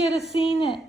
should have seen it.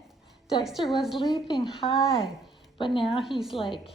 Dexter was leaping high, but now he's like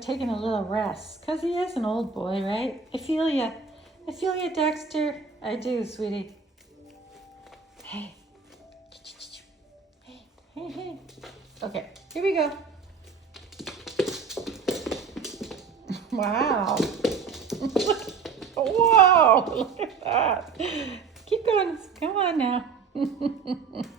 taking a little rest because he is an old boy, right? I feel ya, Dexter. I do, sweetie. Hey, hey. Okay, here we go. Wow. Whoa, look at that. Keep going. Come on now.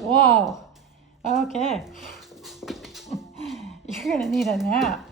Whoa. Okay. You're going to need a nap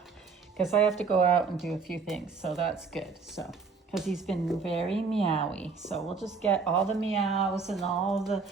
because I have to go out and do a few things. So that's good. So, because he's been very meowy. So we'll just get all the meows and all the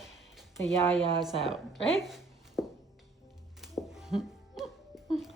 yayas out, right?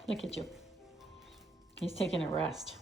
Look at you. He's taking a rest.